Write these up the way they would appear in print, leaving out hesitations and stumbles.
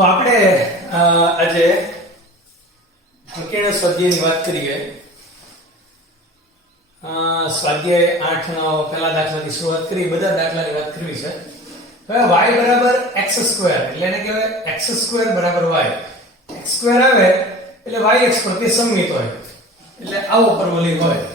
તો આપણે આજે સંકીર્ણ સ્વાધ્યાયની વાત કરીએ. સ્વાધ્યાય 8 નો પહેલા દાખલાથી શરૂઆત કરી. બધા દાખલાની વાત કરવી છે. હવે y બરાબર x2 એટલે એને કહેવાય x2 બરાબર y. x2 આવે એટલે y અક્ષ પ્રત્યે સમમિત હોય એટલે આવો પરવલય હોય.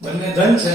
બંને ધન છે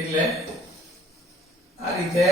એટલે આ રીતે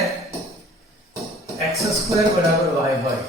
x2 બરાબર y હોય.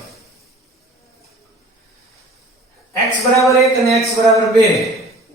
x બરાબર 1 અને x બરાબર 2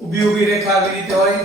ઊભી ઊભી રેખા આવી રીતે હોય.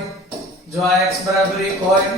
જો આ x બરાબર 1 હોય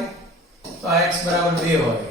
તો આ x બરાબર 2 હોય.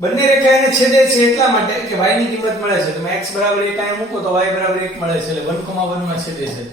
બંને રેખા એને છેદે છે એટલા માટે કે y ની કિંમત મળે છે. તમે x બરાબર 1 અહીં મૂકો તો y બરાબર 1 મળે છે એટલે 1,1 માં છેદે છે.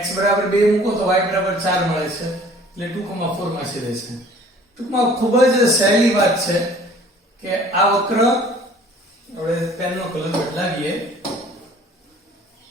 x બરાબર 2 મૂકો તો y બરાબર 4 મળે છે એટલે 2,4 માં છેદે છે. ટૂંકમાં ખૂબ જ સહેલી વાત છે કે આ વક્ર, આપણે પેનનો કલર બદલાવીએ,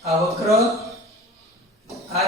આ વક્ર, આ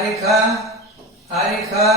રેખા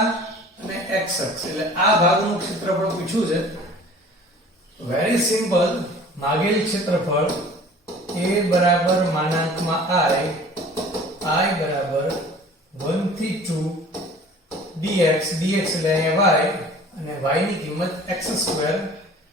અને x અક્ષ એટલે આ ભાગનું ક્ષેત્રફળ પૂછ્યું છે. Very simple. માગેલ ક્ષેત્રફળ a બરાબર માનાંકમાં I બરાબર 1 થી 2 dx એટલે અહીંયા y અને y ની કિંમત x2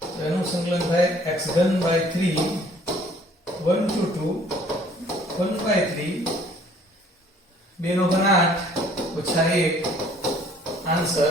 તો એનું સંકલન થાય x ઘન by 3 1 to 2 1 by 3 2 નો ઘન 8 ઓછા 1 આન્સર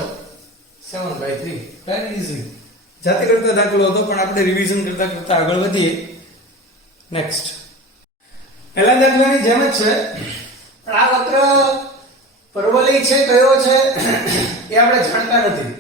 7 by 3. Very easy. જાતે કરતા દાખલો હતો પણ આપણે રિવિઝન કરતા આગળ વધીએ. નેક્સ્ટ પહેલા દાખલાની જેમ જ છે પણ આ વક્ર પરવલય છે કયો છે એ આપણે જાણતા નથી.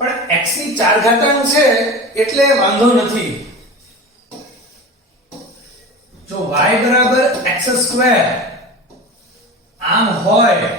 પણ x ની 4 ઘાતાંક છે એટલે વાંધો નથી. જો y બરાબર x2 આમ હોય,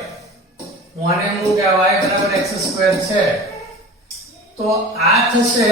હું આને એમ કહું કે y બરાબર x2 છે તો આ થશે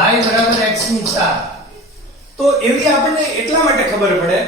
y બરાબર x ની 4. તો એવી આપણને એટલા માટે ખબર પડે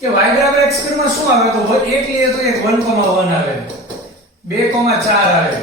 કે y બરાબર x2 માં શું આવે તો 1 લઈએ તો 1,1 આવે, 2,4 આવે.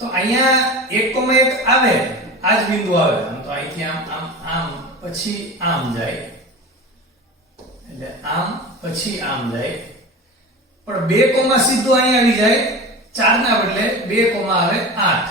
તો અહીંયા 1,1 આવે, આ જ બિંદુ આવે. આમ તો અહીંથી આમ પછી આમ જાય એટલે આમ પછી આમ જાય. પણ 2, સીધું અહીંયા આવી જાય. 4 ના બદલે 2, આવે 8.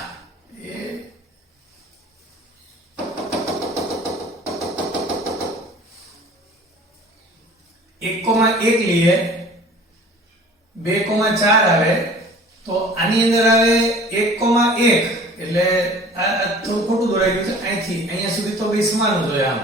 એ 1,1 લઈએ, 2,4 આવે તો આની અંદર આવે 1,1 એટલે આ થોડું ખોટું દોરાઈ ગયું છે. અહીંથી અહીંયા સુધી તો બે સમાન જ હોય આમ,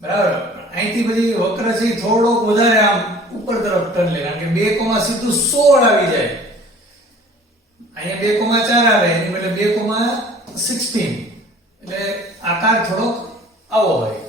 બરાબર. અહીંથી પછી વક્ર છે થોડોક વધારે આમ ઉપર તરફ ટર્ન લે કારણ કે 2, સીધું 16 આવી જાય. અહીંયા 2,4 આવે એની બદલે 2,16 એટલે આકાર થોડોક આવો હોય.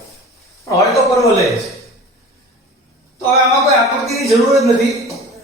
પણ હોય તો પરવલય છે. તો હવે આમાં કોઈ આકૃતિની જરૂર જ નથી,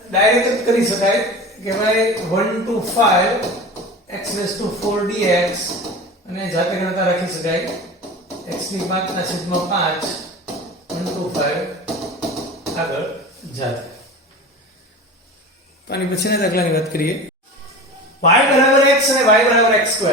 ડાયરેક્ટ જ કરી શકાય કે ભાઈ 1 to 5 x4 dx અને જાતે ગણતરી રાખી શકાય x ની 5/5 1 to 5 આગળ જાતે. તો આની પછીના દાખલાની વાત કરીએ. y બરાબર x અને y બરાબર x2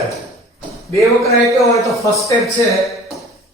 બે વક્ર આપ્યો હોય તો ફર્સ્ટ સ્ટેપ છે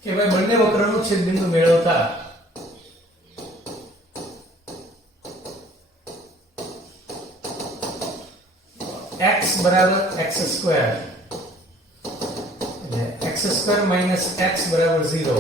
કે ભાઈ બંને વક્રનું છેદબિંદુ મેળવતા x બરાબર x2 એટલે x2 - x બરાબર 0,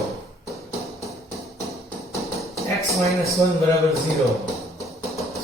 x - 1 બરાબર 0.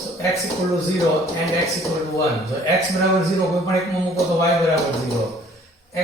so x = 0 and x = 1. જો x બરાબર 0 કોઈ પણ એકમાં મૂકો તો y બરાબર 0,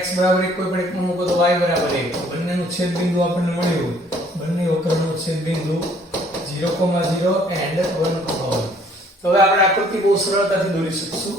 x બરાબર 1 કોઈ પણ એકમાં મૂકો તો y બરાબર 1. તો બંનેનું છેદબિંદુ આપણને મળ્યું. બંને વક્રનું છેદબિંદુ 0,0 and 1,1. તો હવે આપણે આકૃતિ બહુ સરળતાથી દોરી શકીશું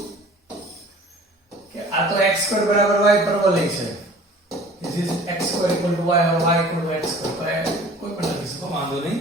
કે આ તો x2 બરાબર y પરવલય છે. This is x2 = y or y = x2. તો કોઈ પણ લખી શકો, વાંધો નહીં.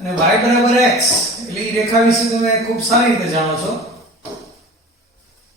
અને y બરાબર x એટલે એ રેખા વિશે તમે ખૂબ સારી રીતે જાણો છો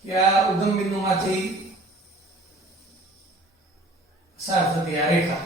કે આ ઉગમ બિંદુમાંથી પસાર થતી આ રેખા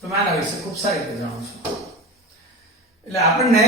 તમે આના વિશે ખૂબ સારી રીતે જાણો છો. એટલે આપણને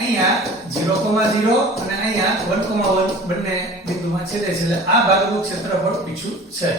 અહીંયા 0,0 અને અહીંયા 1,1 બંને બિંદુમાં છેદે છે એટલે આ ભાગનું ક્ષેત્રફળ પૂછ્યું છે.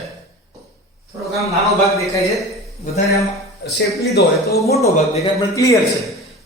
થોડોક આમ નાનો ભાગ દેખાય છે, વધારે આમ શેપ લીધો હોય તો મોટો ભાગ દેખાય, પણ ક્લિયર છે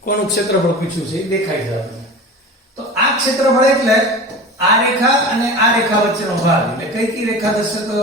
કોનું ક્ષેત્રફળ પૂછ્યું છે એ દેખાય છે આપણને. તો આ ક્ષેત્રફળ એટલે આ રેખા અને આ રેખા વચ્ચેનો ભાગ. એટલે કઈ રેખા થશે તો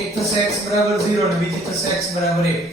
એક થશે x બરાબર 0 અને બીજી થશે x બરાબર 1.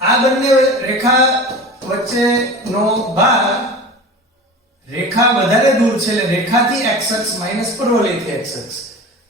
આ બંને રેખા વચ્ચેનો ભાગ રેખા વધારે દૂર છે એટલે રેખાથી x અક્ષ માઈનસ પરવલયથી x અક્ષ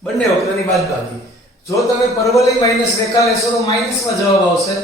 બંને વક્રની બાદબાકી. જો તમે પરવલય માઈનસ રેખા લેશો તો માઈનસમાં જવાબ આવશે.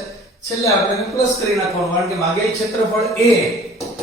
છેલ્લે આપણે પ્લસ કરી નાખવાનું, કારણ કે માગેલ ક્ષેત્રફળ a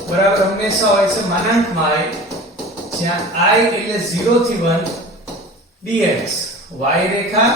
બરાબર હંમેશા હોય છે માનાંકમાં i, જ્યાં i એટલે 0 થી 1 dx y Rekha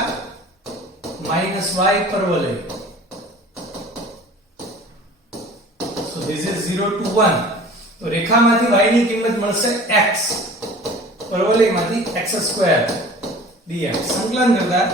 minus y પરવલય. so this is 0 to 1. તો રેખામાંથી y ની કિંમત મળશે x, પરવલયમાંથી x² dx. સંકલન કરતા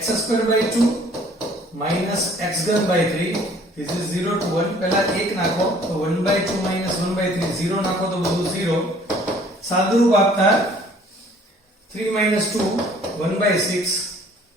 x² 2 x³ 3. this is 0 to 1. પહેલા 1 નાખો તો 1/2 1/3 0 નાખો તો બધું 0. સાદુરૂપ આપતા 3 - 2 1/6.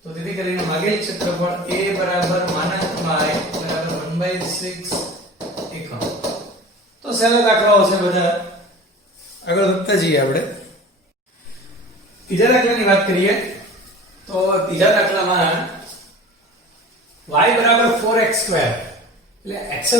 તો તેથી કરીને માગેલ ક્ષેત્રફળ a બરાબર માનાંકમાં i બરાબર 1/6 એકમ. તો સહેલો દાખલાઓ છે બધા, આગળ વધતા જઈએ આપણે. ત્રીજા દાખલાની વાત કરીએ તો ત્રીજા દાખલામાં y બરાબર 4x² એટલે x²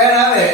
આવે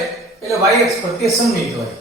એટલે y અક્ષ પ્રત્યે સમમિત હોય.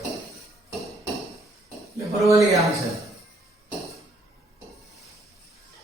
એટલે પરવલય આમ છે.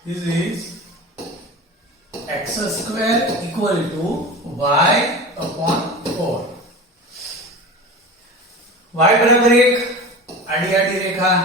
this is x² equal to y upon 4. y બરાબર 1 આડી આડી રેખા,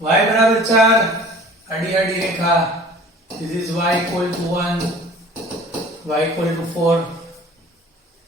y બરાબર 4 આડી આડી રેખા. this is y equal to 1 y equal to 4.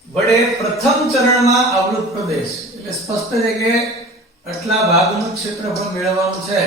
વડે પ્રથમ ચરણમાં અવૃત પ્રદેશ એટલે સ્પષ્ટ છે કે આટલા ભાગનું ક્ષેત્રફળ મેળવવાનું છે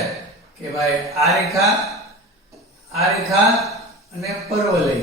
કે ભાઈ આ રેખા અને પરવલય.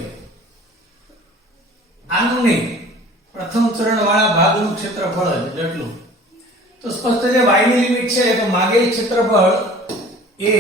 આનું નહીં, પ્રથમ ચરણ વાળા ભાગનું ક્ષેત્રફળ જ એટલું. તો સ્પષ્ટ છે y ની લિમિટ છે તો માગેલ ક્ષેત્રફળ a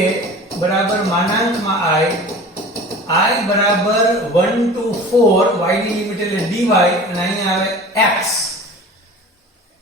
બરાબર માનાંકમાં i બરાબર 1 to 4 y ની લિમિટ એટલે dy અને અહીંયા આવે x.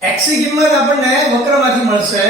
x ની કિંમત આપણને વક્રમાંથી મળશે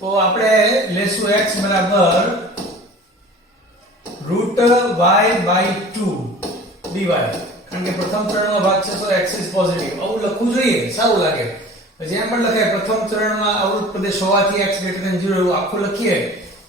તો આપણે લેશું x બરાબર √y/2 dy. કારણ કે પ્રથમ ચરણનો ભાગ છે તો x is પોઝિટિવ. આવું લખવું જોઈએ, સારું લાગે. જેમ પણ લખાય પ્રથમ ચરણમાં અવૃત પ્રદેશ હોવાથી x > 0 એવું આખું લખીએ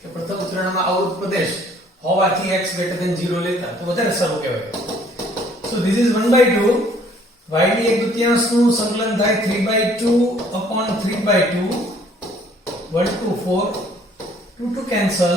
કે પ્રથમ ચરણમાં અવૃત પ્રદેશ હોવાથી x > 0 લેતા તો વધારે સારું કહેવાય. so this is 1/2 y ની 1/2 નું સંકલન થાય 3/2 upon 3/2 1 to 4 2 to cancel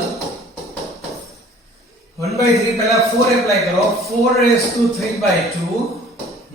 1/3 પહેલા 4 એપ્લાય કરો 4 raised to 3/2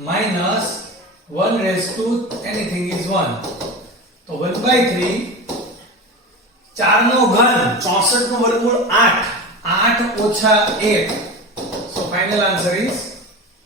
minus 1 raised to anything is 1. તો 1/3 4 નો ઘન 64 નો વર્ગમૂળ 8 8 ઓછા 1. so final answer is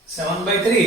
7/3.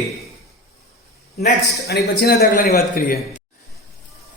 Next અને પછીના દાખલાની વાત કરીએ.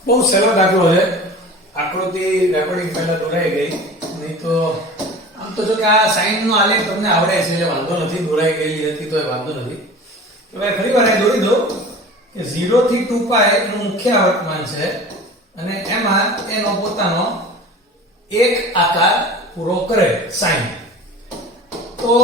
બહુ સહેલો દાખલો છે. આકૃતિ રેકોર્ડિંગ પહેલા દોરાઈ ગઈ, નહીં તો આમ તો જો કે આ સાઈન નો આલેખ તમને આવડે છે એટલે વાંધો નથી. દોરાઈ ગયેલી હતી તો વાંધો નથી. તો ભાઈ ફરીવાર આ દોરી દો કે 0 થી 2π એનું મુખ્ય આવર્તમાન છે અને એમાં એનો પોતાનો એક આકાર પૂરો કરે સાઈન. તો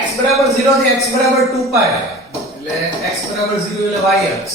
x બરાબર 0 થી x બરાબર 2π એટલે x બરાબર 0 એટલે y અક્ષ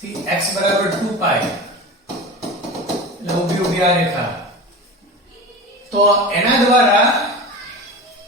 થી x બરાબર 2π એટલે ઊભી આ રેખા. તો એના દ્વારા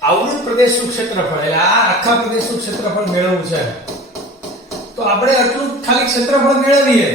આવૃત પ્રદેશનું ક્ષેત્રફળ એટલે આ આખા પ્રદેશનું ક્ષેત્રફળ મેળવવું છે. તો આપણે આટલું ખાલી ક્ષેત્રફળ મેળવીએ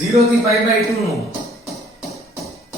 0 થી π/2 નું,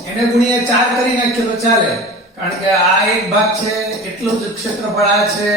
એને ગુણ્યા 4 કરી નાખ્યો તો ચાલે. કારણ કે આ એક ભાગ છે એટલું જ ક્ષેત્રફળ આ છે,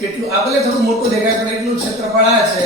કેટલું આ ભલે થોડું મોટું દેખાય પણ એટલું ક્ષેત્રફળ આ છે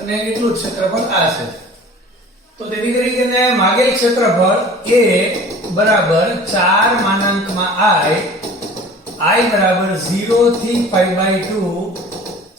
અને એટલું ક્ષેત્રફળ આ છે. તો તેથી કરીને માગેલ ક્ષેત્રફળ a બરાબર 4 માનાંકમાં i બરાબર 0 થી π/2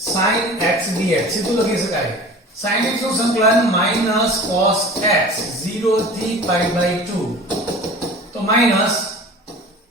sin x dx સીધું લખી શકાય sin x નું સંકલન માઈનસ cos x 0 થી પાઈ બાય 2 તો minus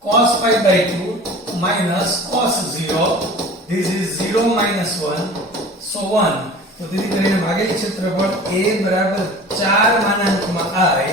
cos pi by 2 minus cos 0 this is 0 minus 1 so 1 તો તેથી કરીને ભાગેલ ક્ષેત્રફળ a બરાબર 4 માનાંકમાં i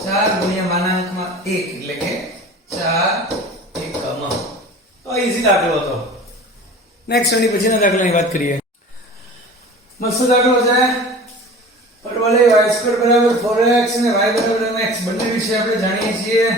4 ગુણ્યા માનાંકમાં 1 એટલે કે 4 એકમ તો ઈઝી દાખલો હતો નેક્સ્ટ એની પછીના દાખલાની વાત કરીએ મસ્ત દાખલો છે પરવલય y² બરાબર 4x અને y બરાબર mx બંને વિશે આપણે જાણીએ છીએ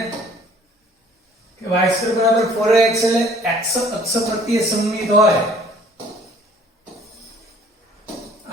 કે y² બરાબર 4x એટલે x અક્ષ પ્રત્યે સમમિત હોય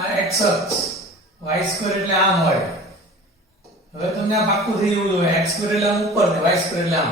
આ x અક્ષ y² એટલે આમ હોય હવે તમને આ પાક્કું થઈ ગયું હોય x² એટલે આમ ઉપર ને y² એટલે આમ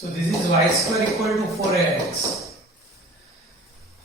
so this is y² equal to 4x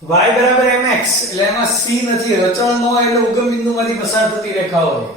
y બરાબર mx એટલે એમાં c નથી અચળ ન હોય એટલે ઉગમ બિંદુમાંથી પસાર થતી રેખા હોય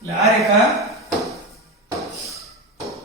એટલે આ રેખા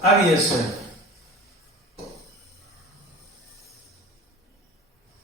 આવી હશે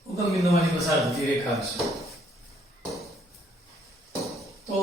ઉગમ બિંદુમાંથી પસાર થતી રેખા હશે તો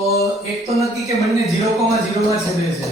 એક તો નક્કી કે બંને 0,0 માં છેદે છે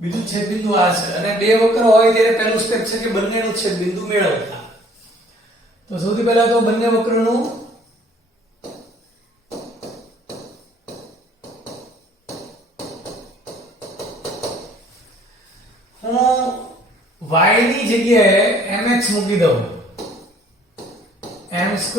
બીજું છેદ બિંદુ આ છે અને બે વક્ર હોય ત્યારે પહેલું સ્ટેપ છે કે બંનેનું છેદ બિંદુ મેળવતા તો સૌથી પહેલા તો બંને વક્રનું હું y ની જગ્યાએ mx મૂકી દઉં m²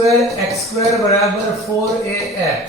x² બરાબર 4ax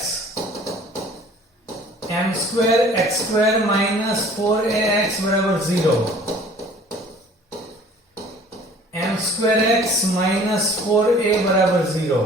m² x² minus 4ax બરાબર 0 m²x minus 4a બરાબર 0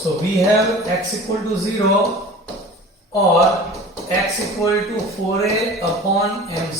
so we have x equal to 0 or x equal to 4a upon m².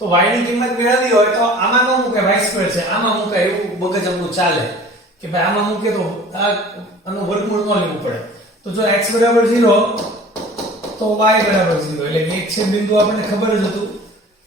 તો y ની કિંમત મેળવવી હોય તો આમાં ન મૂકે y² છે આમાં મૂકે એવું બગજમનું ચાલે કે ભાઈ આમાં મૂકે તો આનું વર્ગમૂળ ન લેવું પડે તો જો x બરાબર 0 તો y બરાબર 0 એટલે એક છેદ બિંદુ આપણને ખબર જ હતું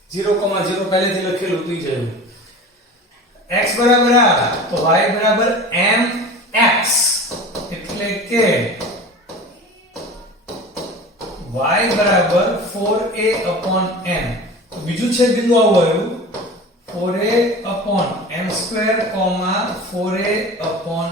0,0 પહેલેથી લખેલું હતું જ x બરાબર આ તો y બરાબર mx એટલે કે y બરાબર 4a upon m તો બીજું છેદ બિંદુ આવું આવ્યું 4a upon m² 4a upon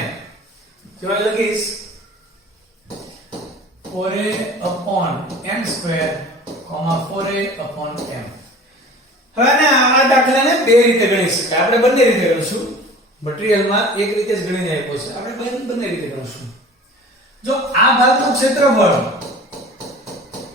m કેવા લખીશ 4a upon m² 4a upon m હવે ને આ દાખલાને બે રીતે ગણી શકાય આપણે બંને રીતે ગણીશું મટીરીયલમાં એક રીતે જ ગણીને આપ્યો છે આપણે બંને રીતે ગણીશું જો આ ભાગનું ક્ષેત્રફળ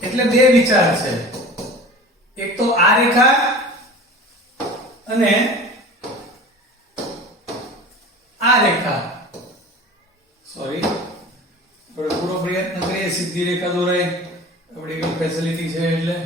એટલે બે વિચાર છે એક તો આ રેખા અને આ રેખા સોરી આપણે પૂરો પ્રયત્ન કરીએ સીધી રેખા દોરાય આપણી એક ફેસિલિટી છે એટલે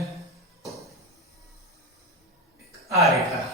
આ રેખા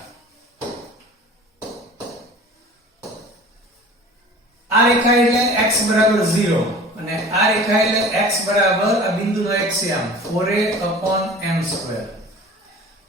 એટલે x બરાબર 0 અને આ રેખા એટલે x બરાબર આ બિંદુનો x છે આમ 4a upon m².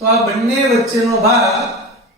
તો આ બંને વચ્ચેનો ભાગ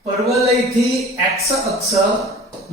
પરવલયથી x અક્ષ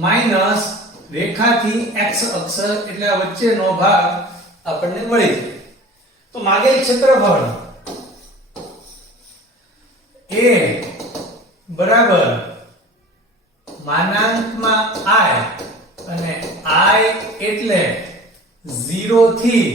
માઈનસ રેખાથી x અક્ષ એટલે આ વચ્ચેનો ભાગ આપણને મળી જાય તો માગેલ ક્ષેત્રફળ a બરાબર માનાંકમાં i અને i એટલે 0 થી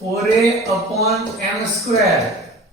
4a upon m²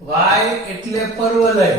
y એટલે પરવલય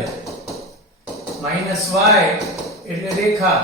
માઈનસ y એટલે રેખા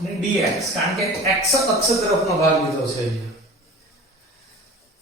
અને dx કારણ કે x અક્ષ તરફનો ભાગ લીધો છે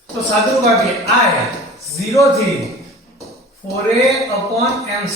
તો સાદુરૂપ આપીએ i 0 થી 4a upon m²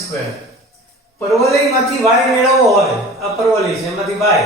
પરવલયમાંથી y મેળવવો હોય આ પરવલય છે એમાંથી y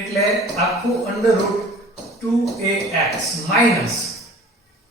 એટલે આખું √2ax માઈનસ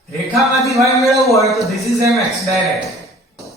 રેખામાંથી y મેળવવો હોય તો this is mx ડાયરેક્ટ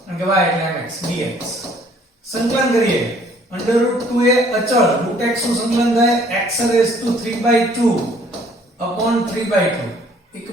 અને કે y એટલે mx dx સંકલન કરીએ √2a અચળ √x નું સંકલન થાય x raised to 3/2 upon 3/2 એક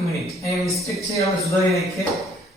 મિનિટ અહીં મિસ્ટેક છે આપણે સુધારી નાખીએ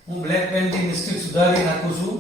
હું બ્લેક પેન થી મિસ્ટેક સુધારી નાખું છું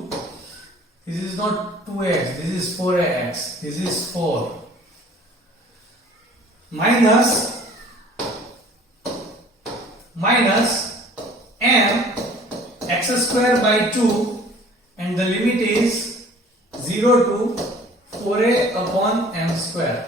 this is not 2x this is 4x this is 4 minus minus m x square by 2 and the limit is 0 to 4a upon m square.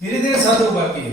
ધીરે ધીરે સાદું આપીએ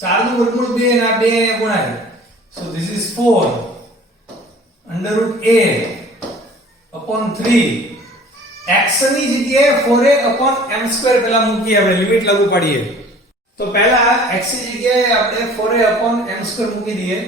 4 નું વર્ગમૂળ 2 અને આ 2 અહીંયા ગુણાય. So this is 4 under root a upon 3 x ની જગ્યાએ 4a upon m square પેલા મૂકીએ આપણે લિમિટ લાગુ પાડીએ. તો પહેલા x ની જગ્યાએ આપણે 4a upon m square મૂકી દઈએ.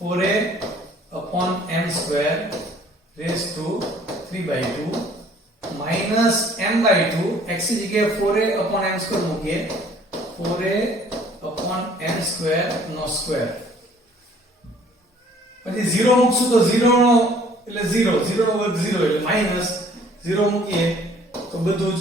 4a upon m square raised to 3/2 minus m by 2 x ની જગ્યાએ 4a upon m square મૂકીએ. 4a upon m square નો સ્ક્વેર. પછી 0 મૂકશું તો 0 નો એટલે 0 0 નો વર્ગ 0 એટલે માઈનસ 0 મૂકીએ તો બધું જ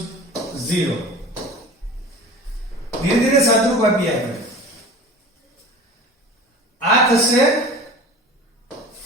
0. ધીરે ધીરે સાદુરૂપ આપીએ આપણે. આ થશે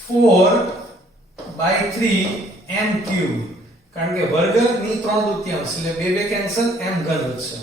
4/3 m ક્યુબ કારણ કે વર્ગની 3/4 એટલે 2 2 કેન્સલ m ઘન વધશે.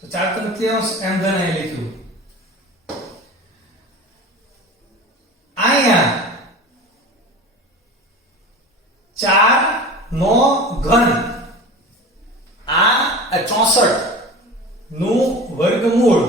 તો 4/3 m ઘન અહીં લખ્યું. અહીંયા 4 નો ઘન આ 64 નું વર્ગમૂળ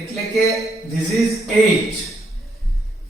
એટલે કે this is 8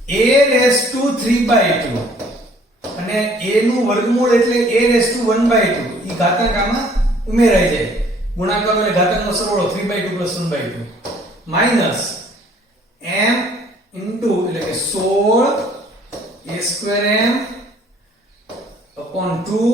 a raised to 3/2 અને a નું વર્ગમૂળ એટલે a raised to 1/2 ઈ ઘાતાંક આમાં ઉમેરાઈ જાય. ગુણાકાર એટલે ઘાતાંકનો સરવાળો 3/2 + 1/2 માઈનસ m into એટલે કે 16 a square m upon 2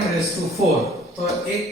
m raised to 4. તો એક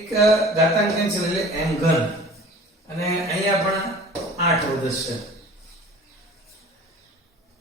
ઘાતાંક કેન્સલ એટલે m ઘન અને અહીંયા પણ 8 વધશે.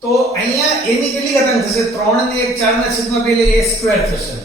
તો અહીંયા a ની કેટલી ઘાતાંક થશે? 3 અને 1 4 ના છેદમાં 2 એટલે a સ્ક્વેર થશે.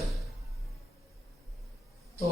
તો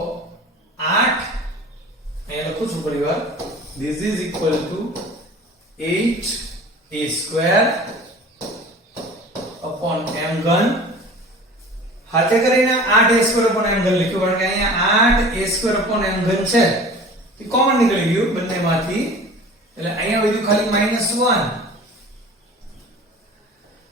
8 અહીંયા લખું છું પરિવાર. This is equal to 8 a square upon m ઘન. હાથે કરીને 8 a square upon m ઘન લખ્યું કારણ કે અહીંયા 8 a square upon m ઘન છે. એ કોમન નીકળી ગયું બંનેમાંથી એટલે અહીંયા વધ્યું ખાલી -1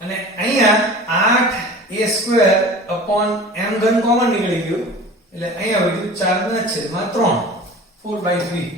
અને અહીંયા 8 a square upon m ઘન કોમન નીકળી ગયું એટલે અહીંયા વધ્યું 4/3 4/3.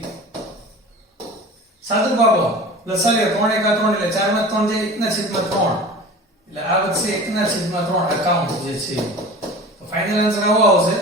સાદું બાબો લસાલ્યો 3 1 3 એટલે 4/3 જે 1/3 એટલે આ વધશે 1/3 અકાઉન્ટ જે છે. તો ફાઇનલ આન્સર આવો આવશે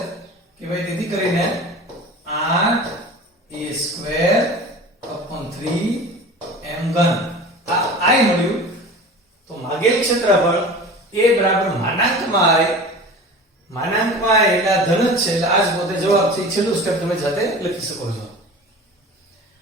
કે ભાઈ તેથી કરીને 8 a square upon 3 m ઘન આ આઈ મળ્યું. તો માગેલ ક્ષેત્રફળ a બરાબર માનાંકમાં i એટલે આ ધન જ છે એટલે આ જ પોતે જવાબ છે. છેલ્લું સ્ટેપ તમે જાતે લખી શકો છો.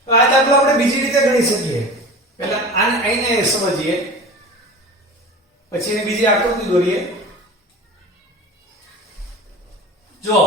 હવે આ દાખલો આપણે બીજી રીતે ગણી શકીએ. પહેલા આને આઈને સમજીએ પછી એને બીજી આકૃતિ દોરીએ. જો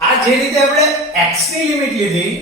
આ જે રીતે આપણે x ની લિમિટ લીધી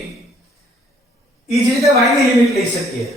એ જ રીતે y ની લિમિટ લઈ શકીએ.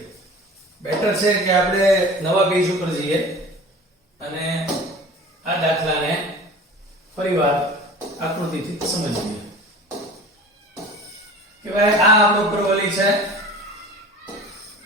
બેટર છે કે આપણે નવા પેજ ઉપર જઈએ અને આ દાખલાને ફરીવાર આકૃતિથી સમજીએ કે ભાઈ આ આપણો પ્રવલી છે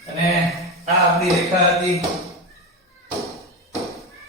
અને આ આપણી રેખા હતી.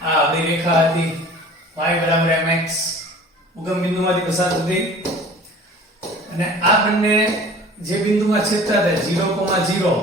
આ આપણી રેખા હતી y બરાબર mx ઉગમ બિંદુમાંથી પસાર થતી અને આ બંને જે બિંદુમાં છેદતા હતા 0,0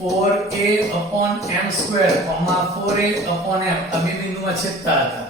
4a upon m square 4a upon m આ બે બિંદુમાં છેદતા હતા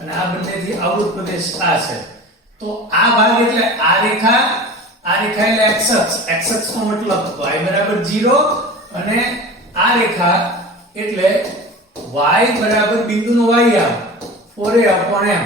અને આ બંનેથી આવૃત પ્રદેશ આ છે. તો આ ભાગ એટલે આ રેખા એટલે x અક્ષ નો મતલબ y બરાબર 0 અને આ રેખા એટલે y બરાબર બિંદુનો y આમ 4a upon m.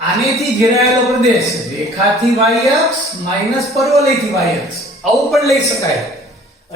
આનેથી ઘેરાયેલો પ્રદેશ રેખાથી y અક્ષ માઈનસ પરવલયથી y અક્ષ આવું પણ લઈ શકાય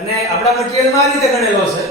અને આપણા મટીરીયલમાં આ રીતે ગણેલો છે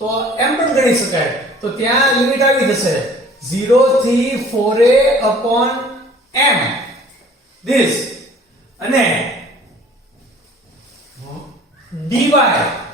તો એમ પણ ગણી શકાય. તો ત્યાં લિમિટ આવી જશે 0 થી 4a upon m this અને dy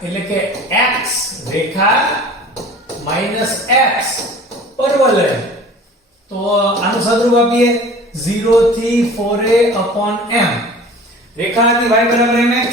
એટલે કે x રેખા minus x પરવલય. તો આનું સાદુરૂપ આપીએ 0 થી 4a upon m રેખા હતી y બરાબર mx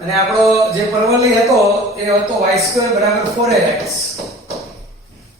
અને આપણો જે પરવલય હતો એ હતો y² બરાબર 4ax.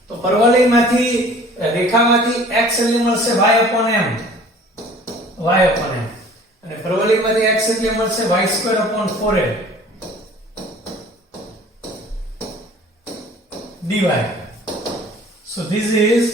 તો પરવલયમાંથી રેખામાંથી x એટલે મળશે y/m. અને પરવલયમાંથી x એટલે મળશે y² 4a dy. So this is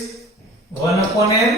1/m.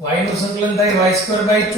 y નું સંકલન થાય y²/2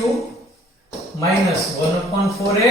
minus 1/4a.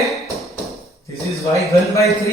This is y3/3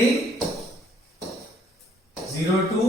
0 to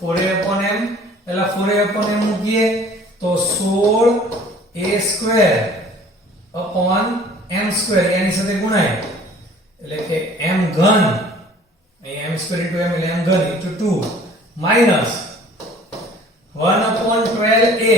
4a/m. પહેલા 4a/m મૂકીએ તો 16a²/m², એની સાથે ગુણાય એટલે કે m ઘન, અહીં m² * m એટલે m ઘન * 2 minus 1/12a,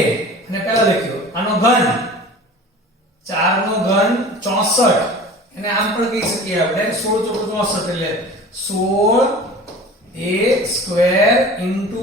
અને પહેલા લખ્યો આનો ઘન 4 નો ઘન 64, એને આમ પણ કહી શકીએ આપણે 16 * 64 એટલે 16a²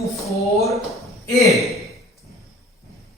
* 4a.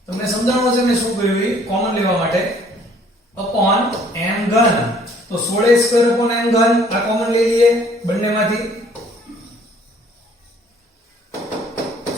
તમને સમજાવવાનું છે મેં શું કર્યું એ કોમન લેવા માટે અપોન m ઘન. તો 16a² / m ઘન આ કોમન લઈ લઈએ બંનેમાંથી.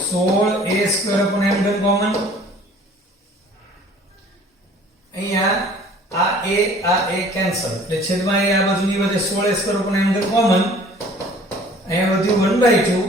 16a² / m ઘન કોમન. અહીંયા આ a કેન્સલ એટલે છેદમાં આ બાજુની વચ્ચે 16a² / m ઘન કોમન. અહીંયા વધ્યું 1/2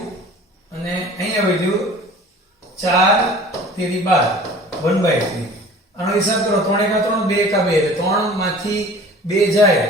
અને અહીંયા વધ્યું 4 તેરી 12 1/3. આનો હિસાબ કરો 3 * 1 2 * 2 એટલે 3 માંથી 2 જાય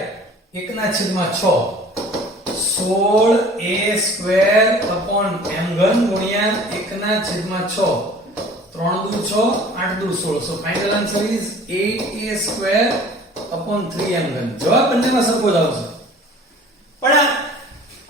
1/6 16a² / m ઘન ગુણ્યા 1/6 3 દુ 6 8 દુ 16. So final answer is 8a² / 3m ઘન. જવાબ બંનેમાં સરખો જ આવશે. પણ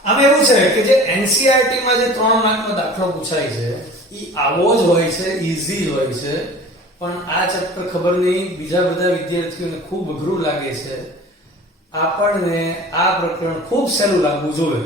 આમાં એવું છે કે જે NCERT માં જે 3 માર્કનો દાખલો પૂછાય છે ઈ આવો જ હોય છે, ઈઝી હોય છે. પણ આ ચેપ્ટર ખબર નહીં બીજા બધા વિદ્યાર્થીઓને ખૂબ અઘરું લાગે છે. આપણને આ પ્રકરણ ખૂબ સહેલું લાગવું જોઈએ.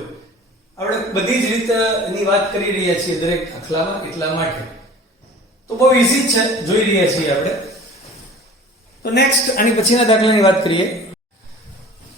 આપણે બધી જ રીતની વાત કરી રહ્યા છીએ દરેક દાખલામાં, એટલા માટે તો બહુ ઈઝી જ છે, જોઈ રહ્યા છીએ આપણે. તો નેક્સ્ટ આની પછીના દાખલાની વાત કરીએ.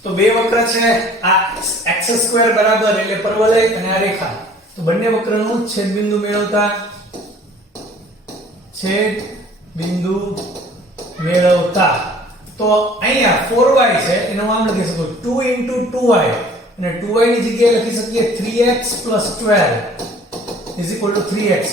તો બે વક્ર છે, આ x² બરાબર એટલે પરવલય અને આ રેખા. તો બંને વક્રનું છેદબિંદુ મેળવતા તો અહીંયા 4y છે એનું નામ લખી શકો 2 * 2y, અને 2y ની જગ્યાએ લખી શકીએ 3x + 12 = 3x².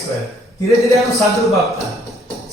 ધીરે ધીરે આનું સાદુરૂપ આપતા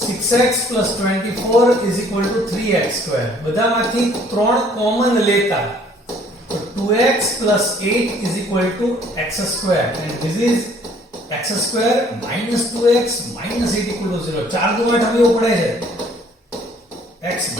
6x + 24 = 3x². બધામાંથી 3 કોમન લેતા તો 2x + 8 = x², and this is x² - 2x - 8 = 0. 4 દુ 8 હવે પડે છે x -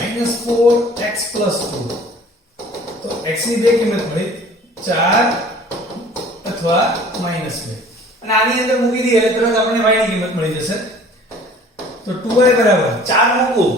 4 x + 2. તો x ની બે કિંમત મળી 4 અથવા -2, અને આની અંદર મૂકી દઈએ એટલે તરત આપણને y ની કિંમત મળી જશે. તો 2y બરાબર 4 મૂકું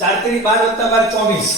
4 તેરી 12 + 12 24.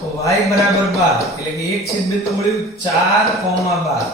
તો y બરાબર 12 એટલે કે એક છેદબિંદુ મળ્યું 4,12.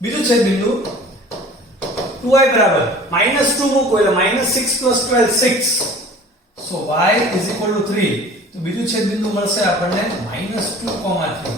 બીજું છેદબિંદુ 2y બરાબર -2 મૂકો એટલે -6 + 12 6. So y = 3. તો બીજું છેદબિંદુ મળશે આપણને -2,3.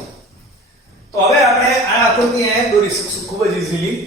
તો હવે આપણે આ આકૃતિ અહીંયા દોરી શકશું ખૂબ જ ઈઝીલી.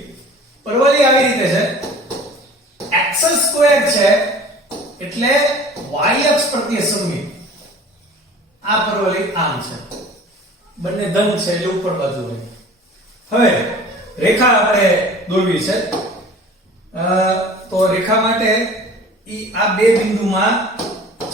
પરવલય આવી રીતે છે, x² છે એટલે y અક્ષ પ્રત્યે સમમિત. આ પરવલય આમ છે, બંને ધન છે એટલે ઉપર બાજુ હોય. હવે રેખા આપણે દોરવી છે. તો રેખા માટે આ બે બિંદુમાં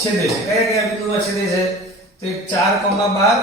છેદે છે. કયા કયા બિંદુમાં છેદે છે? તો એક 4,12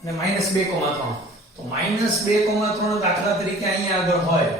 અને -2,3. તો -2,3 દાખલા તરીકે અહીંયા આગળ હોય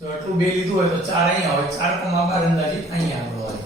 તો આટલું બે લીધું હોય તો 4 અહીંયા હોય, 4,12 અંદાજિત અહીંયા આગળ હોય.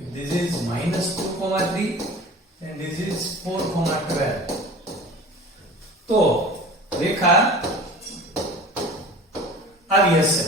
If this is -2,3 and this is 4,12, તો રેખા આવી હશે.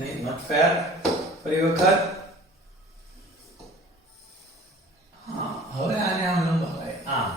નહીં, not fair. ફરી વખત. હા, હવે આને આમ લંબાવાય, આમ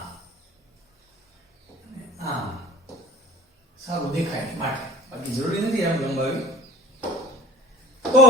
આમ સારું દેખાય એ માટે, બાકી જરૂરી નથી આમ લંબાવી. તો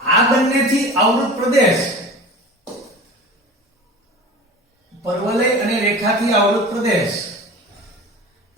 આ બંનેથી આવૃત પ્રદેશ અને રેખાથી આવૃત પ્રદેશ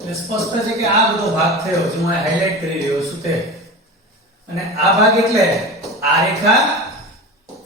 એટલે સ્પષ્ટ છે કે આ બધો ભાગ થયો જે હું હાઇલાઇટ કરી રહ્યો છું તે, અને આ ભાગ એટલે આ રેખા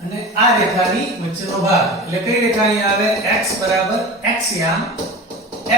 અને આ રેખાની વચ્ચેનો ભાગ એટલે કઈ રેખા અહીંયા આવે x બરાબર xયામ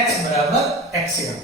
x બરાબર xયામ.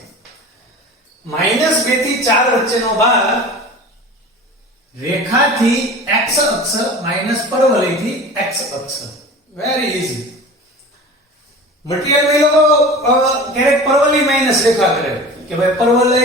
-2 થી 4 વચ્ચેનો ભાગ રેખાથી x અક્ષ માઈનસ પરવલયથી x અક્ષ. Very easy. મટીરીયલ में લોકો ક્યારેક પરવલય માઈનસ રેખા કરે કે ભાઈ પરવલય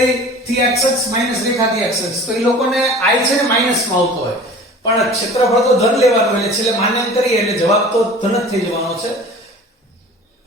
થી x અક્ષ માઈનસ રેખાથી x અક્ષ, તો એ લોકોને i છે ને માઈનસ માં આવતો હોય, પણ ક્ષેત્રફળ તો ધન લેવાનું એટલે છેલ્લે માન્ય કરીએ એટલે જવાબ તો ધન જ થઈ જવાનો છે.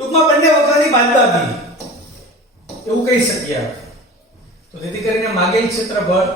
ટૂંકમાં બંને વખતની બાદબાકી એવું કહી શકીએ આપણે. તો જેથી કરીને માગેલ ક્ષેત્રફળ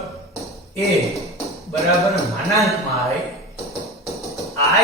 a બરાબર માનાંકમાં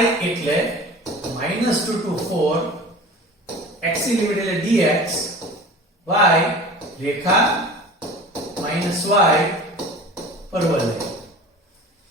i એટલે -2 to 4 x ની લિમિટ એટલે dx y રેખા -y પરવલય.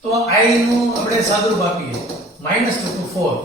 તો i નું આપણે સાદુરૂપ આપીએ -2 to 4.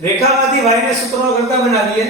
રેખામાંથી y ને સૂત્રનો કરતા બનાવીએ.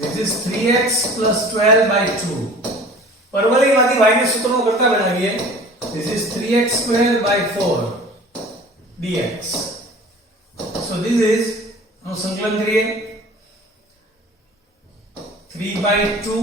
This is 3x + 12/2. પરવલયમાંથી y ને સૂત્રનો કરતા બનાવીએ. This is 3x²/4 dx. So this is નું સંકલન કરીએ 3/2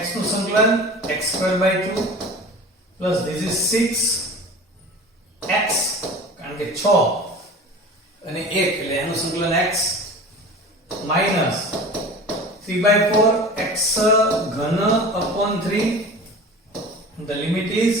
x નું સંકલન x²/2 plus this is 6x કારણ કે 6 અને 1 એટલે એનું સંકલન x minus 3/4 x ઘન upon 3. The limit is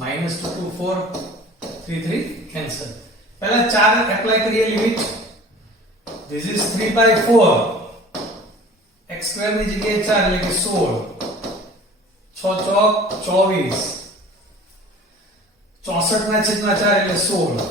-2 to 4 3 cancel. પહેલા 4 એપ્લાય કરીએ લિમિટ. This is 3/4 x² ની જગ્યાએ 4 એટલે કે 16 6 ચોક 24 64 ના છેદમાં 4 એટલે 16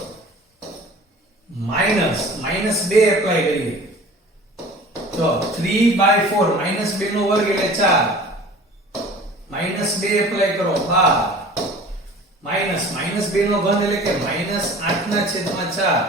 માઈનસ 2 એપ્લાય કરીએ તો 3/4 -2 નો વર્ગ એટલે 4 -2 એપ્લાય કરો 12 -2 નો ઘન એટલે કે -8 ના છેદમાં 4.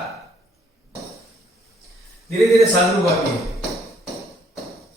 ધીરે ધીરે સાદુરૂપ આપીએ.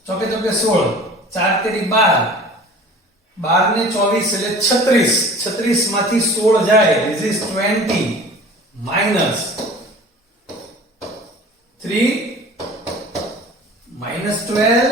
ચોકે ચોકે 16 4 તેરી 12 12 ને 24 એટલે 36 36 માંથી 16 જાય this is 20 minus 3 -12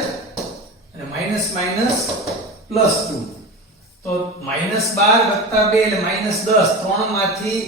અને માઈનસ પ્લસ 2 તો -12 વત્તા 2 એટલે -10 3 માંથી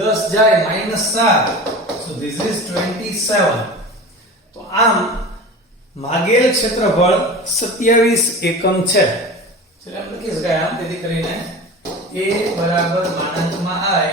10 જાય -7 so this is 27. તો આમ માગેલ ક્ષેત્રફળ 27 એકમ છે. ચલો આપણે લખી શકાય આમ. તેથી કરીને a બરાબર માનાંકમાં i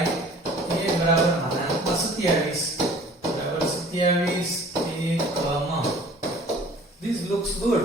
a બરાબર માનાંકમાં 27 બરાબર 27 એકમ. This looks good.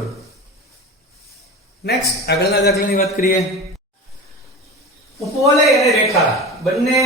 નેક્સ્ટ આગળના દાખલાની વાત કરીએ. ઉપવલય અને રેખા બંને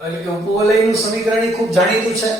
એટલે કે ઉપવલયનું સમીકરણ ખૂબ જાણીતું છે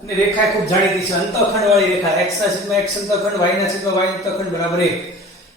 અને રેખા ખૂબ જાણીતી છે. અંતઃખંડ વાળી રેખા x ના છેદમાં x અંતઃખંડ y ના છેદમાં y અંતઃખંડ બરાબર 1.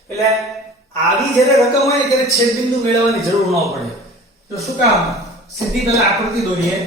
એટલે આવી જ્યારે રકમ હોય ને ત્યારે છેદબિંદુ મેળવવાની જરૂર ન પડે. તો શું કામ સીધી પહેલા આકૃતિ દોરીએ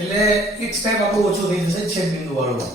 એટલે એક સ્ટેપ આપણું ઓછું થઈ જશે છેદબિંદુ વાળું.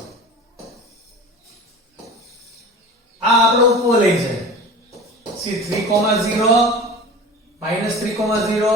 આ આપણો ઉપવલય છે. see 3,0 -3,0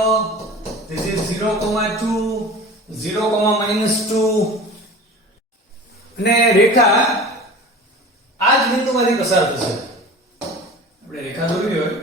this is 0,2 0,-2 અને રેખા આ જ બિંદુમાંથી પસાર થશે. આપણે રેખા દોરવી હોય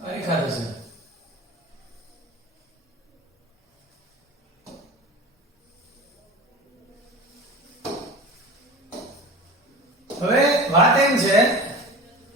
આ રેખા થશે. હવે વાત એમ છે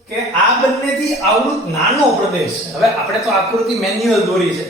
કે આ બંનેથી આવૃત નાનો પ્રદેશ. હવે આપણે તો આકૃતિ મેન્યુઅલ દોરી છે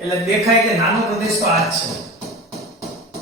એટલે દેખાય કે નાનો પ્રદેશ તો આ જ છે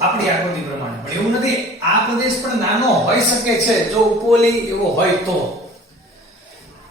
આપણી આકૃતિ પ્રમાણે, પણ એવું નથી. આ પ્રદેશ પણ નાનો હોઈ શકે છે જો ઉપવલય એવો હોય તો.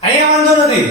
અહીંયા વાંધો નથી,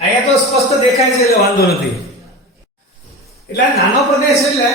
અહીંયા તો સ્પષ્ટ દેખાય છે એટલે વાંધો નથી. એટલે નાનો પ્રદેશ એટલે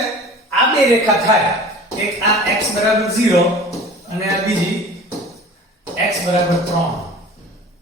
આ બે રેખા થાય. એક આ x બરાબર 0 અને આ બીજી x બરાબર 3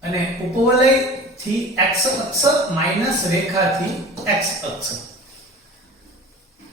અને ઉપવલય થી x અક્ષ માઈનસ રેખાથી x અક્ષ.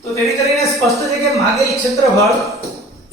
તો તેની કરીને સ્પષ્ટ છે કે માગેલ ક્ષેત્રફળ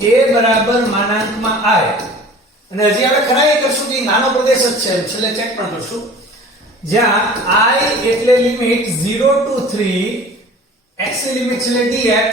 a બરાબર માનાંકમાં i અને હજી આપણે ખરાઈ કરશું કે નાનો પ્રદેશ જ છે, છેલ્લે ચેક પણ કરશું, જ્યાં I એટલે લિમિટ 0 to 3, x ની લિમિટ છે dx,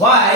y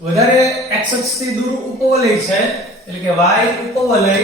વધારે x અક્ષથી દૂર ઉપવલય છે એટલે કે y ઉપવલય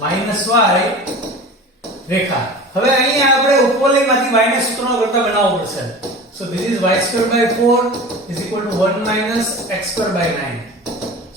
માઈનસ y રેખા. હવે અહીંયા આપણે ઉપવલયમાંથી y ને સૂત્રનો કરતા બનાવવો પડશે. So this is y square by 4 is equal to 1 minus x square by 9.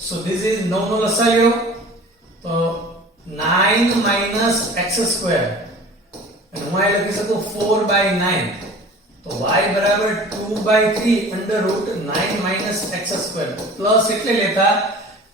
So this is no લસાયો તો 9 minus x square અને હું અહીં લખી શકું 4 by 9 તો y બરાબર 2 by 3 under root 9 minus x square plus એટલે લેતા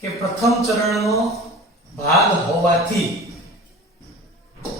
કે પ્રથમ ચરણનો ભાગ હોવાથી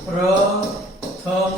પ્રથમ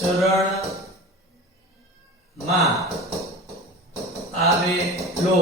ચરણમાં આવેલો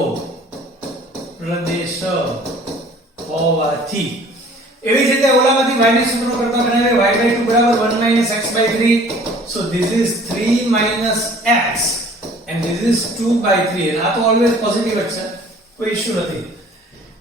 પ્રદેશ હોવાથી. એવી જ રીતે ઓલામાંથી y ને સૂત્રનો કરતા બનાવીએ y by 2 બરાબર 1 minus x by 3. So this is 3 minus x and this is 2 by 3 and આ તો ઓલવેઝ પોઝિટિવ જ છે, કોઈ ઇશ્યુ નથી.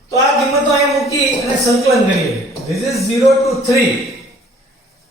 તો આ કિંમતો અહીં મૂકી અને સંકલન કરીએ. This is 0 to 3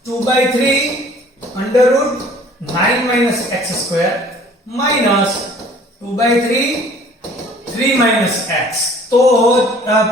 2 by 3 under root 9 minus x square minus 2 by 3 3 minus x. તો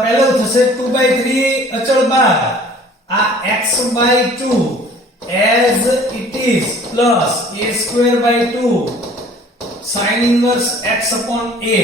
પહેલું થશે 2 by 3 અચળ બાર, આ x by 2 as it is plus a square by 2 sin inverse x upon a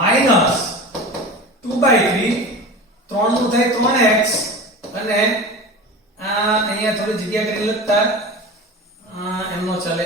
minus 2 by 3 3 નું થાય 3x અને અહીંયા થોડી જગ્યા કરી લખતા એમનો ચાલે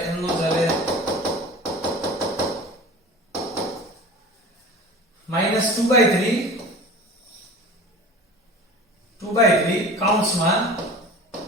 minus 2 by 3 કાઉન્સમાં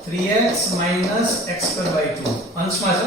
3x minus x square by 2 અંશમાં છે.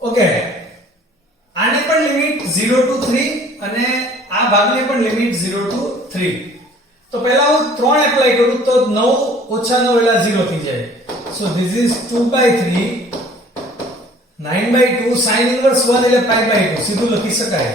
ઓકે, આને પણ લિમિટ 0 to 3 અને આ ભાગને પણ લિમિટ 0 to 3. તો પહેલા હું 3 એપ્લાય કરું તો 9 ઓછા 9 એટલે 0 થઈ જાય. So this is 2 by 3 9 by 2 sin inverse 1 એટલે pi by 2 સીધું લખી શકાય.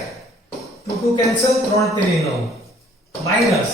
2 2 કેન્સલ 3 3 9 માઈનસ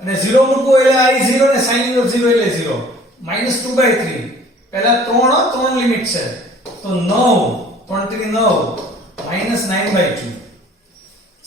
અને 0 મૂકવો એટલે I 0 ને sin inverse 0 એટલે 0 minus 2 by 3 પહેલા 3 લિમિટ છે તો 9 3 3 9 minus 9 by 2.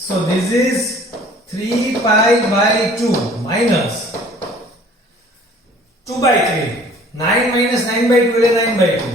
So this is 3 pi by 2 minus 2 by 3 9 minus 9 by 2 એટલે 9 by 2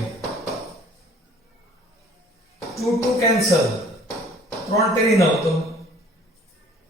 2 2 કેન્સલ 3 3 9 તો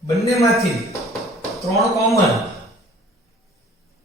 બંનેમાંથી 3 કોમન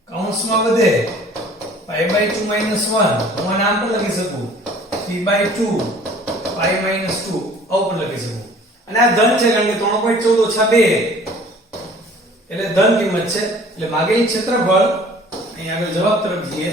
કાઉન્સમાં વધે pi by 2 minus 1 હું નામ પણ લખી શકું 3 by 2 pi minus 2 આવું પણ લખી શકું. અને આ ધન છે કારણ કે 3.14 ઓછા 2 એટલે ધન કિંમત છે એટલે માગેલ ક્ષેત્રફળ અહીં આગળ જવાબ તરફ જઈએ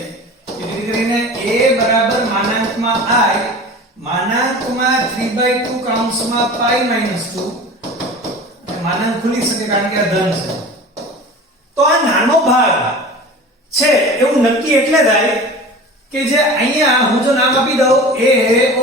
કે જેથી કરીને a બરાબર માનાંકમાં I માનાંકમાં 3/2 કાઉન્સમાં pi minus 2 અને માનાંક ખુલી શકે કારણ કે આ ધન છે. તો આ નાનો ભાગ છે એવું નક્કી એટલે થાય કે જે અહીંયા હું જો નામ આપી દઉં a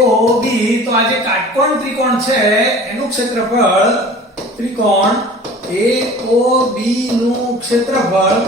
o b તો આ જે કાટકોણ ત્રિકોણ છે એનું ક્ષેત્રફળ ત્રિકોણ a o b નું ક્ષેત્રફળ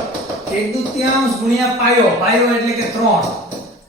1/2 ગુણ્યા પાયો એટલે કે 3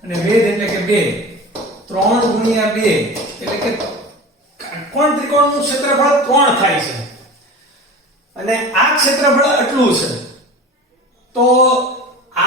અને વેધ એટલે કે 2 3 ગુણ્યા 2 એટલે કે કાટકોણ ત્રિકોણનું ક્ષેત્રફળ 3 થાય છે અને આ ક્ષેત્રફળ આટલું છે. તો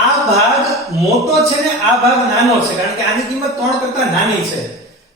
આ ભાગ મોટો છે ને આ ભાગ નાનો છે કારણ કે આની કિંમત 3 કરતા નાની છે.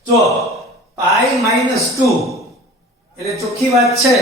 જો pi minus 2 એટલે ચોખ્ખી વાત છે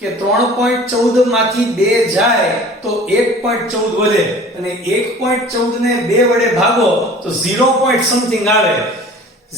કે 3.14 માંથી 2 જાય તો 1.14 વધે અને 1.14 ને 2 વડે ભાગો તો 0 point something આવે.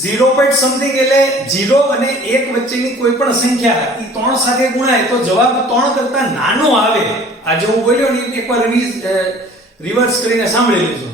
0 point something એટલે 0 અને 1 વચ્ચેની કોઈ પણ સંખ્યા ઈ 3 સાથે ગુણાય તો જવાબ 3 કરતા નાનો આવે. આ જો હું બોલ્યો ને એકવાર રિવર્સ કરીને સાંભળી લેજો,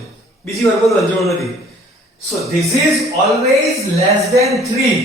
બીજી વાર બોલવાની જરૂર નથી. So this is always less than 3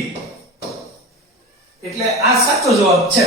એટલે આ સાચો જવાબ છે.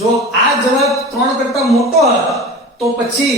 જો આ જવાબ 3 કરતા મોટો હતો તો પછી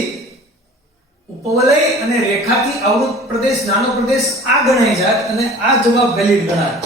ઉપવલય અને રેખાથી આવૃત પ્રદેશ નાનો પ્રદેશ આ ગણાય જાત અને આ જવાબ વેલિડ ગણાય.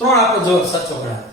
3 આપણો જવાબ સાચો ગણાય.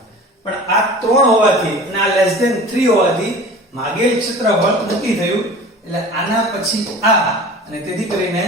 પણ આ 3 હોવાથી અને આ લેસ ધેન 3 હોવાથી માગેલ ક્ષેત્રફળ નક્કી થયું એટલે આના પછી આ અને તેથી કરીને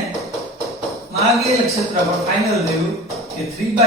માગેલ ક્ષેત્રફળ ફાઇનલ થયું કે 3/2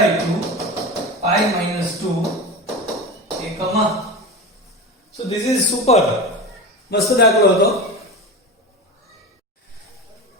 pi - 2 એકમમાં. So this is super. મસ્ત દાખલો હતો.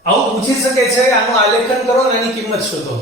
આવું પૂછી શકે છે આનું આલેખન કરો અને આની કિંમત શોધો.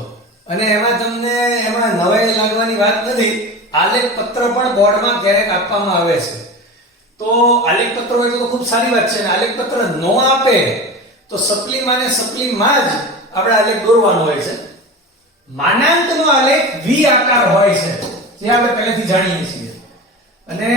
અને એમાં તમને એમાં નવાઈ લાગવાની વાત નથી. આલેખ પત્ર પણ બોર્ડમાં ક્યારેક આપવામાં આવે છે. તો આલેખ પત્ર હોય તો ખૂબ સારી વાત છે. અને આલેખ પત્ર નો આપે તો સપ્લીમાં ને સપ્લીમાં જ આપણે આલેખ દોરવાનો હોય છે. માનાંકનો આલેખ વી આકાર હોય છે જે આપણે પહેલેથી જાણીએ છીએ. અને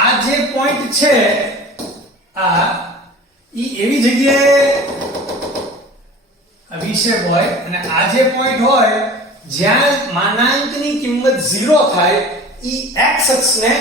આ જે પોઈન્ટ છે ઈ એવી જગ્યાએ વી શેપ હોય અને આ જે પોઈન્ટ હોય જ્યાં માનાંકની કિંમત 0 થાય ઈ x અક્ષને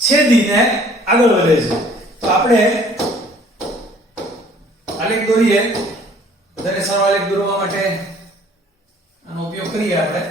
છેદીને આગળ વધે છે. તો આપણે આલેખ દોરીએ. વધારે સારો આલેખ દોરવા માટે આનો ઉપયોગ કરીએ આપણે.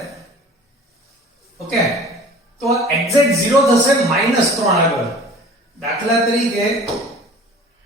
ઓકે, તો એક્ઝેક્ટ 0 થશે -3 આગળ. દાખલા તરીકે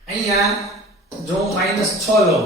અહીંયા જો -6 લઉં,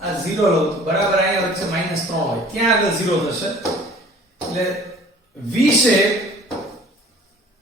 આ 0 લઉં તો બરાબર અહીંયા વચ્ચે -3 હોય, ત્યાં આગળ 0 થશે. એટલે વી શેપ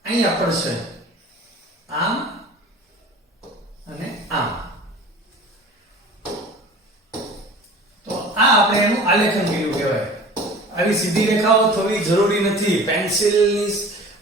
અહીંયા પડશે, આમ અને આમ. તો આ આપણે એનું આલેખન કર્યું કહેવાય. આવી સીધી રેખાઓ થવી જરૂરી નથી. પેન્સિલની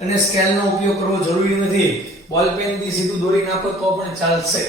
અને સ્કેલનો ઉપયોગ કરવો જરૂરી નથી. બોલ પેનથી સીધું દોરી નાખો તો પણ ચાલશે.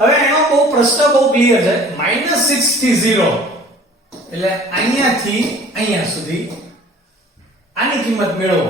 હવે એનો પ્રશ્ન બહુ ક્લિયર છે. -6 થી 0 એટલે અહીંયાથી અહીંયા સુધી આની કિંમત મેળવો.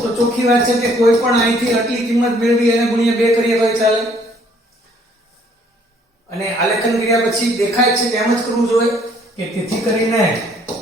તો ચોખ્ખી વાત છે કે કોઈ પણ અહીંથી આટલી કિંમત મેળવી એને ગુણ્યા 2 કરીએ તોય ચાલે. અને આલેખન કર્યા પછી દેખાય છે કે એમ જ કરવું જોઈએ કે તેથી કરીને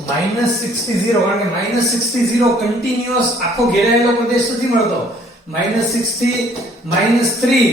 -6 થી 0, કારણ કે -6 થી 0 કન્ટીન્યુઅસ આખો ઘેરાયેલો પ્રદેશ નથી મળતો. -6 થી -3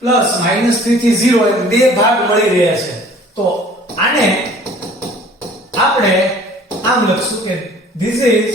પ્લસ -3 થી 0 એમ બે ભાગ મળી રહ્યા છે. તો આને આપણે આમ લખશું કે this is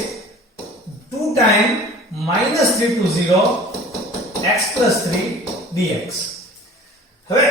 2 times -3 to 0 x plus 3 dx. હવે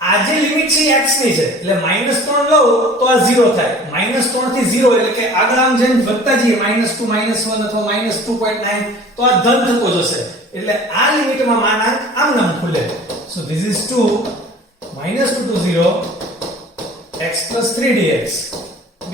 આ જે લિમિટ છે x ની છે એટલે -3 લઉં તો આ 0 થાય. -3 થી 0 એટલે કે આગળ આમ જેમ વધતા જઈએ -2 -1 અથવા -2.9 તો આ ધન થતો જશે. એટલે આ લિમિટમાં માનાંક આમ નામ ખુલે. So this is 2 -2 to 0 x plus 3 dx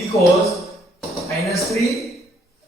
because -3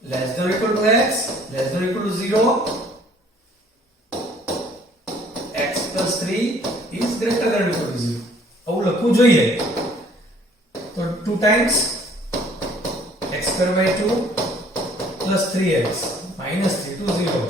less than or equal to x less than or equal to 0 x plus 3 is greater than or equal to 0. આવું લખવું જોઈએ. તો 2 times x square by 2 plus 3x -3 to 0.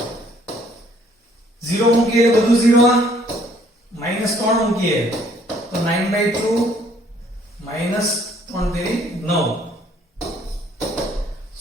0 મૂકીએ એટલે બધું 0 -3 મૂકીએ તો 9/2 -3 તેરી 9.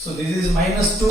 So this is -2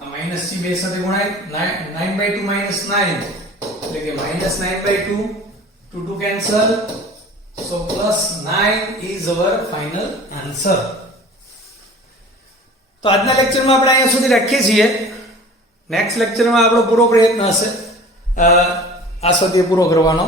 આ માઈનસ થી બે સાથે ગુણાય 9/2 -9 એટલે કે -9/2 2 cancel. So +9 is our final answer. તો આજના લેક્ચરમાં આપણે અહીંયા સુધી રાખીએ છીએ. નેક્સ્ટ લેક્ચરમાં આપણો પૂરો પ્રયત્ન હશે આ સ્વાધ્યાય પૂરો કરવાનો.